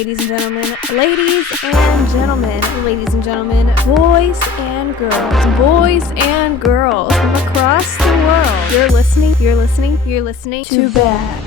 ladies and gentlemen, boys and girls from across the world. You're listening to Bad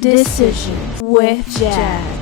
Decisions with Jazz.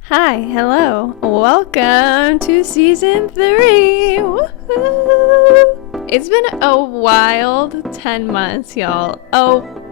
Hi, hello, welcome to season 3. Woohoo! It's been a wild 10 months, y'all.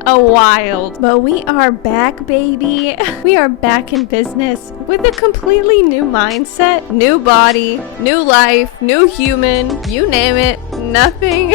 A wild. But we are back, baby. We are back in business with a completely new mindset, new body, new life, new human, you name it. Nothing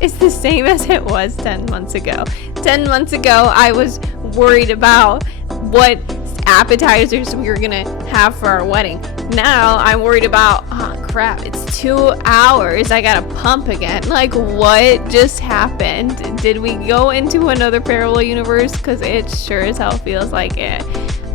is the same as it was 10 months ago. 10 months ago, I was worried about what appetizers we were gonna have for our wedding. Now I'm worried about, oh crap, it's 2 hours, I gotta pump again. Like, what just happened? Did we go into another parallel universe? Because it sure as hell feels like it.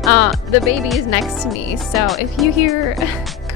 The baby is next to me, so if you hear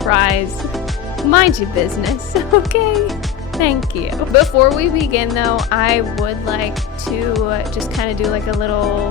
cries, mind your business, okay? Thank you. Before we begin though, I would like to just kind of do like a little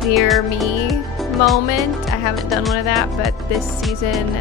Dear Me moment. I haven't done one of that, but this season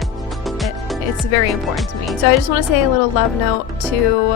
it's very important to me. So I just want to say a little love note to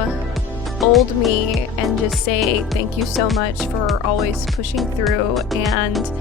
old me and just say thank you so much for always pushing through and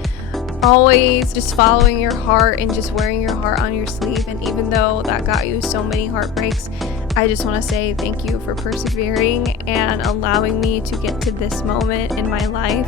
always just following your heart and just wearing your heart on your sleeve. And even though that got you so many heartbreaks, I just want to say thank you for persevering and allowing me to get to this moment in my life.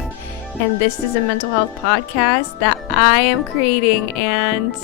And this is a mental health podcast that I am creating, and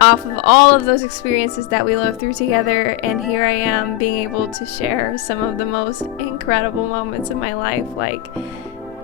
off of all of those experiences that we lived through together, and here I am being able to share some of the most incredible moments in my life. Like,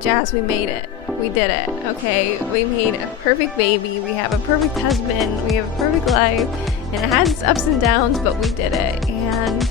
Jazz, we made it. We did it, okay? We made a perfect baby. We have a perfect husband. We have a perfect life. And it has its ups and downs, but we did it. And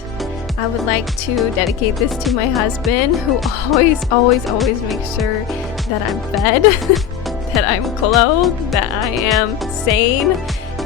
I would like to dedicate this to my husband, who always makes sure that I'm fed, that I'm clothed, that I am sane,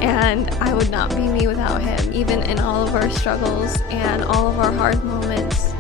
and I would not be me without him. Even in all of our struggles and all of our hard moments,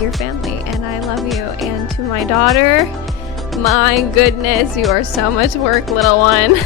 you're family, and I love you. And to my daughter, my goodness, you are so much work, little one.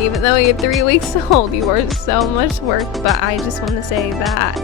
Even though you're 3 weeks old, you are so much work. But I just want to say that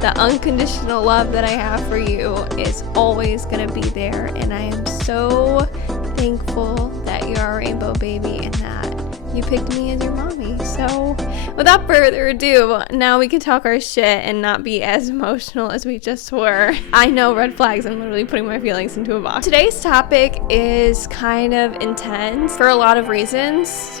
the unconditional love that I have for you is always going to be there. And I am so thankful that you're a rainbow baby and that you picked me as your mommy. So without further ado, now we can talk our shit and not be as emotional as we just were. I know, red flags. I'm literally putting my feelings into a box. Today's topic is kind of intense for a lot of reasons.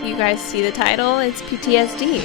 You guys see the title, it's PTSD.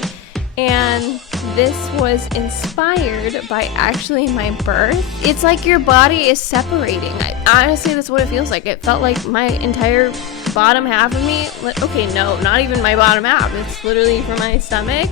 And this was inspired by actually my birth. It's like your body is separating. Honestly, that's what it feels like. It felt like my entire bottom half of me, okay, no, not even my bottom half. It's literally from my stomach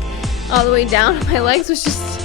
all the way down to my legs was just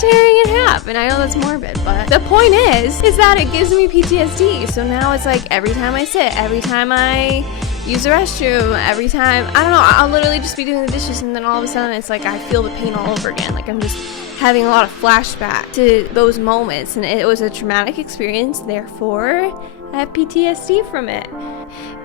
tearing in half. And I know that's morbid, but the point is that it gives me PTSD. So now it's like every time I sit, every time I use the restroom, every time, I don't know, I'll literally just be doing the dishes and then all of a sudden it's like I feel the pain all over again. Like I'm just having a lot of flashback to those moments, and it was a traumatic experience, therefore I have PTSD from it.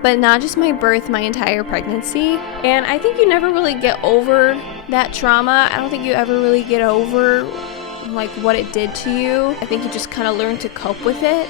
But not just my birth, my entire pregnancy. And I think you never really get over that trauma. I don't think you ever really get over like what it did to you. I think you just kind of learn to cope with it.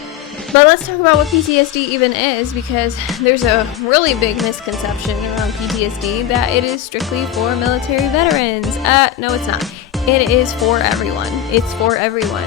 But let's talk about what PTSD even is, because there's a really big misconception around PTSD that it is strictly for military veterans. No, it's not. It is for everyone. It's for everyone.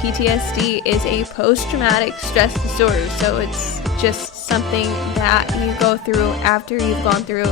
PTSD is a post-traumatic stress disorder, so it's just something that you go through after you've gone through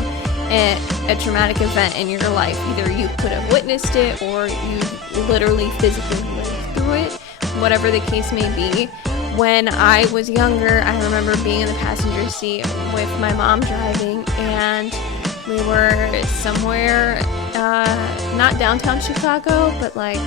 a traumatic event in your life. Either you could have witnessed it or you literally physically lived through it, whatever the case may be. When I was younger, I remember being in the passenger seat with my mom driving, and we were somewhere, not downtown Chicago, but like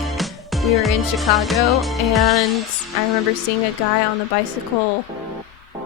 we were in Chicago, and I remember seeing a guy on the bicycle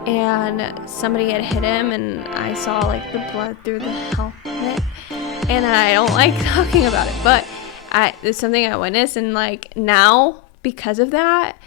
and somebody had hit him, and I saw like the blood through the helmet, and I don't like talking about it, but it's something I witnessed, and like now, because of that,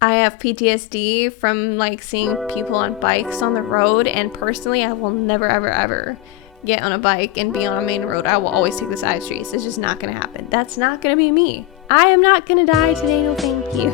I have PTSD from like seeing people on bikes on the road, and personally I will never ever get on a bike and be on a main road. I will always take the side streets. It's just not gonna happen. That's not gonna be me. I am not gonna die today, no thank you.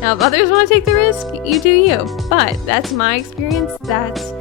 Now if others want to take the risk, you do you, but that's my experience, that's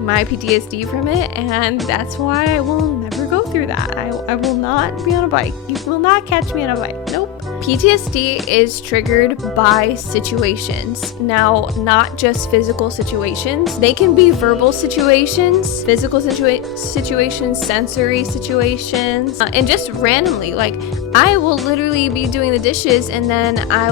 my PTSD from it, and that's why I will never go through that. I will not be on a bike. You will not catch me on a bike. Nope. PTSD is triggered by situations. Now, not just physical situations. They can be verbal situations, physical situations, sensory situations, and just randomly. Like, I will literally be doing the dishes and then I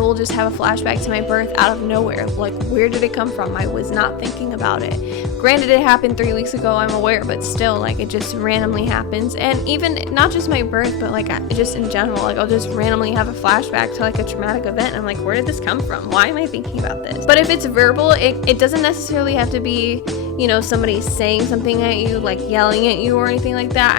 will just have a flashback to my birth out of nowhere. Like, where did it come from? I was not thinking about it. Granted, it happened 3 weeks ago, I'm aware, but still, like, it just randomly happens. And even not just my birth, but like just in general, like, I'll just randomly have a flashback to like a traumatic event. I'm like, where did this come from? Why am I thinking about this? But if it's verbal, it doesn't necessarily have to be, you know, somebody saying something at you, like yelling at you or anything like that.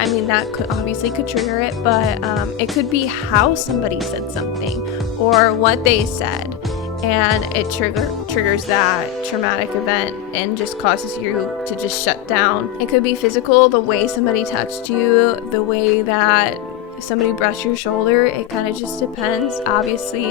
I mean, that could trigger it, but it could be how somebody said something or what they said, and it triggers that traumatic event and just causes you to just shut down. It could be physical, the way somebody touched you, the way that somebody brushed your shoulder. It kind of just depends. Obviously,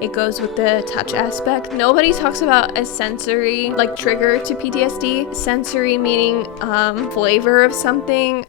it goes with the touch aspect. Nobody talks about a sensory like trigger to PTSD. Sensory meaning flavor of something,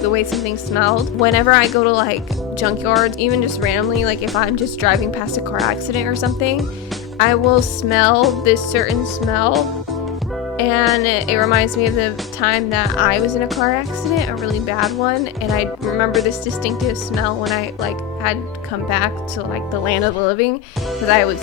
the way something smelled. Whenever I go to like junkyards, even just randomly, like if I'm just driving past a car accident or something, I will smell this certain smell, and it reminds me of the time that I was in a car accident, a really bad one, and I remember this distinctive smell when I like had come back to like the land of the living, because I was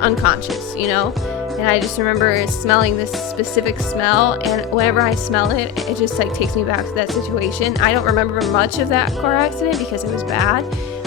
unconscious, you know, and I just remember smelling this specific smell, and whenever I smell it, it just like takes me back to that situation. I don't remember much of that car accident because it was bad,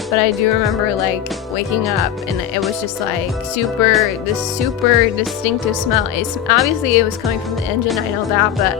but I do remember like waking up and it was just like this super distinctive smell. Obviously it was coming from the engine, I know that, but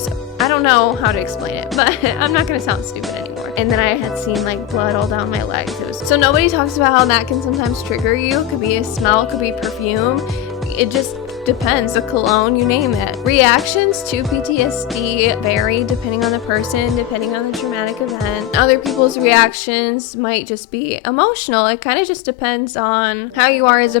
I don't know how to explain it, but I'm not gonna sound stupid anymore. And then I had seen like blood all down my legs. So nobody talks about how that can sometimes trigger you. It could be a smell, it could be perfume. It just depends, a cologne, you name it. Reactions to PTSD vary depending on the person, depending on the traumatic event. Other people's reactions might just be emotional. It kind of just depends on how you are as a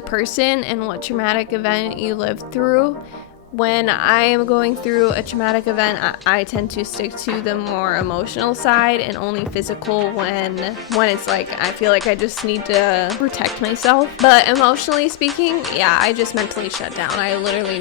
person and what traumatic event you lived through. When I am going through a traumatic event, I tend to stick to the more emotional side and only physical when it's like I feel like I just need to protect myself. But emotionally speaking, yeah, I just mentally shut down. I literally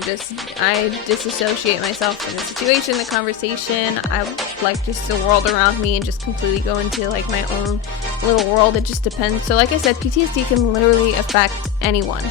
I disassociate myself from the situation, the conversation. I like just the world around me and just completely go into like my own little world. It just depends. So like I said, PTSD can literally affect anyone,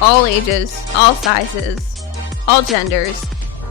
all ages, all sizes, all genders,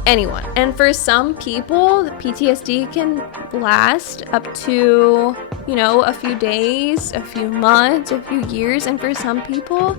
anyone. And for some people, PTSD can last up to, you know, a few days, a few months, a few years. And for some people,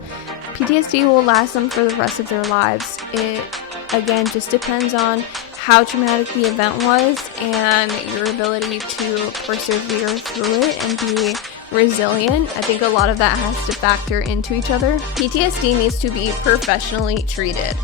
PTSD will last them for the rest of their lives. It, again, just depends on how traumatic the event was and your ability to persevere through it and be resilient. I think a lot of that has to factor into each other. PTSD needs to be professionally treated.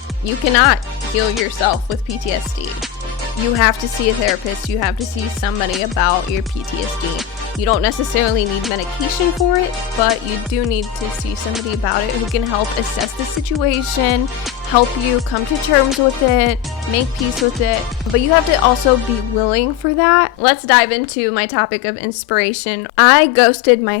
You cannot heal yourself with PTSD. You have to see a therapist. You have to see somebody about your PTSD. You don't necessarily need medication for it, but you do need to see somebody about it who can help assess the situation, help you come to terms with it, make peace with it. But you have to also be willing for that. Let's dive into my topic of inspiration. I ghosted my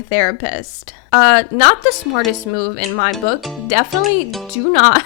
therapist. Not the smartest move in my book. Definitely do not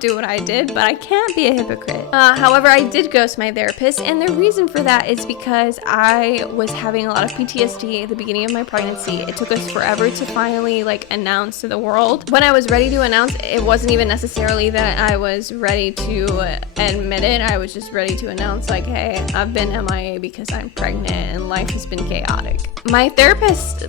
do what I did, but I can't be a hypocrite. However, I did ghost my therapist, and the reason for that is because I was having a lot of PTSD at the beginning of my pregnancy. It took us forever to finally announce to the world. When I was ready to announce, it wasn't even necessarily that I was ready to admit it. I was just ready to announce hey, I've been MIA because I'm pregnant and life has been chaotic. My therapist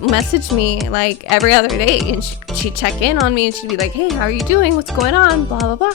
messaged me every other day, and she'd check in on me and she'd be like, hey, how are you doing? What's going on? Blah, blah, blah.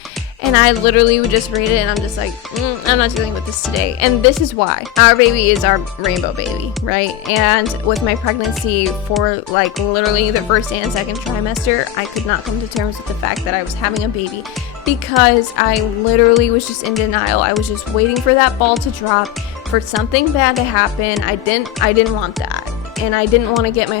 And I literally would just read it and I'm just like, I'm not dealing with this today. And this is why. Our baby is our rainbow baby, right? And with my pregnancy for like literally the first and second trimester, I could not come to terms with the fact that I was having a baby because I literally was just in denial. I was just waiting for that ball to drop, for something bad to happen. I didn't want that. And I didn't want to get my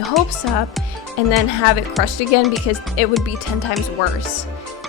hopes up and then have it crushed again because it would be 10 times worse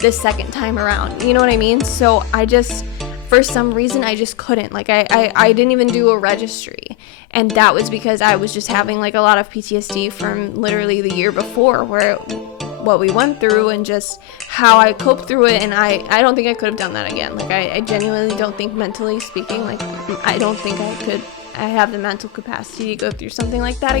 the second time around. You know what I mean? So I just, for some reason, I just couldn't. Like I didn't even do a registry. And that was because I was just having like a lot of PTSD from literally the year before, where what we went through and just how I coped through it. And I don't think I could have done that again. Like I genuinely don't think, mentally speaking, like I don't think I have the mental capacity to go through something like that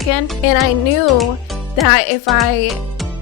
again. And I knew that if I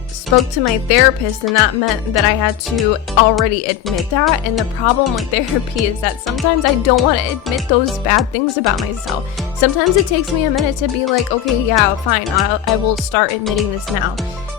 spoke to my therapist, then that meant that I had to already admit that. And the problem with therapy is that sometimes I don't want to admit those bad things about myself. Sometimes it takes me a minute to be like, okay, yeah, fine, I will start admitting this now.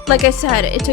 Like I said, it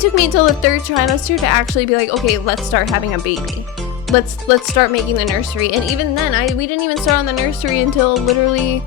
took me until the third trimester to actually be like, okay, let's start having a baby. Let's start making the nursery. And even then, we didn't even start on the nursery until literally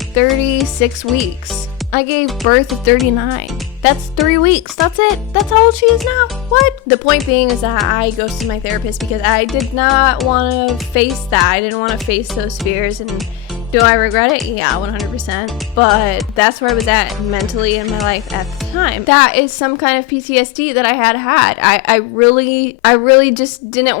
36 weeks. I gave birth at 39. That's 3 weeks. That's it. That's how old she is now. What? The point being is that I ghosted my therapist because I did not want to face that. I didn't want to face those fears. And do I regret it? Yeah, 100%. But that's where I was at mentally in my life at the time. That is some kind of PTSD that I had. I really just didn't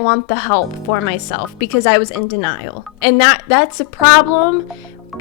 want the help for myself because I was in denial. And that's a problem.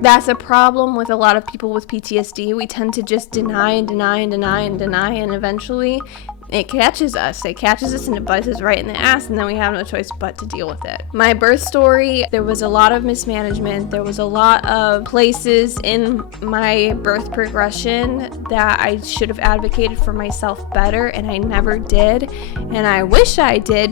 That's a problem with a lot of people with PTSD. We tend to just deny and deny and deny and deny, and eventually it catches us. It catches us and it bites us right in the ass, and then we have no choice but to deal with it. My birth story, there was a lot of mismanagement. There was a lot of places in my birth progression that I should have advocated for myself better, and I never did. And I wish I did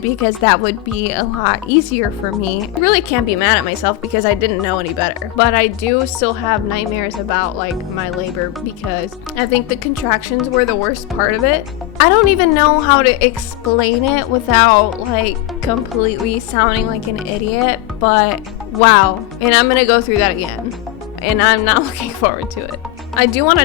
because that would be a lot easier for me. I really can't be mad at myself because I didn't know any better. But I do still have nightmares about like my labor because I think the contractions were the worst part of it. I don't even know how to explain it without like completely sounding like an idiot, but wow. And I'm gonna go through that again, and I'm not looking forward to it. I do want to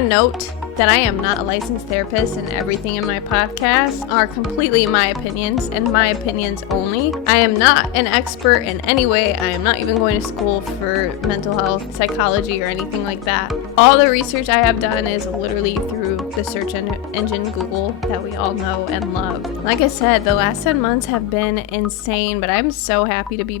note that I am not a licensed therapist, and everything in my podcast are completely my opinions and my opinions only. I am not an expert in any way. I am not even going to school for mental health, psychology, or anything like that. All the research I have done is literally through the search engine Google that we all know and love. Like I said, the last 10 months have been insane, but I'm so happy to be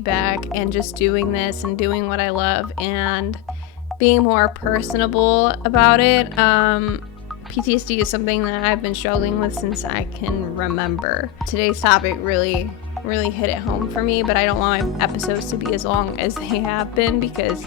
back and just doing this and doing what I love and being more personable about it. PTSD is something that I've been struggling with since I can remember. Today's topic really hit it home for me, but I don't want my episodes to be as long as they have been because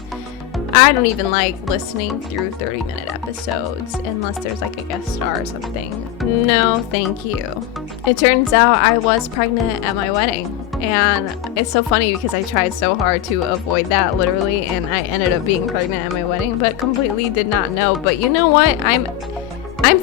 I don't even like listening through 30-minute episodes unless there's like a guest star or something. No, thank you. It turns out I was pregnant at my wedding. And it's so funny because I tried so hard to avoid that literally, and I ended up being pregnant at my wedding, but completely did not know. But you know what? I'm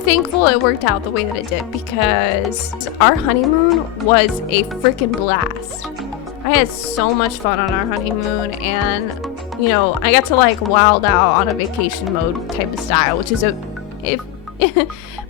thankful it worked out the way that it did because our honeymoon was a freaking blast. I had so much fun on our honeymoon, and you know, I got to like wild out on a vacation mode type of style, which is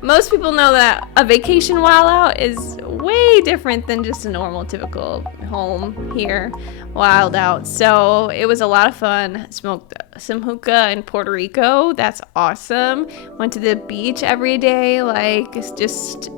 most people know that a vacation wild out is way different than just a normal typical home here wild out. So it was a lot of fun. Smoked some hookah in Puerto Rico. That's awesome. Went to the beach every day. Like just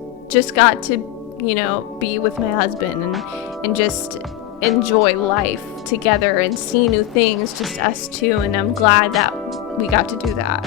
got to, you know, be with my husband and just enjoy life together and see new things, just us two. And I'm glad that we got to do that.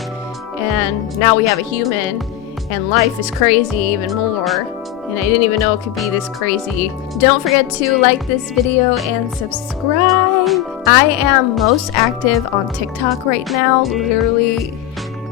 And now we have a human, and life is crazy even more. And I didn't even know it could be this crazy. Don't forget to like this video and subscribe. I am most active on TikTok right now. Literally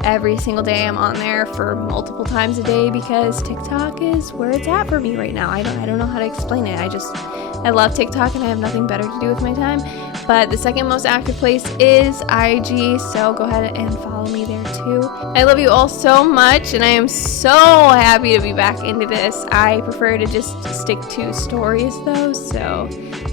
every single day I'm on there for multiple times a day because TikTok is where it's at for me right now. I don't know how to explain it. I love TikTok and I have nothing better to do with my time. But the second most active place is IG, so go ahead and follow me there too. I love you all so much, and I am so happy to be back into this. I prefer to just stick to stories though, so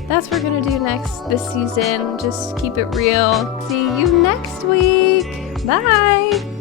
that's what we're gonna do this season. Just keep it real. See you next week. Bye.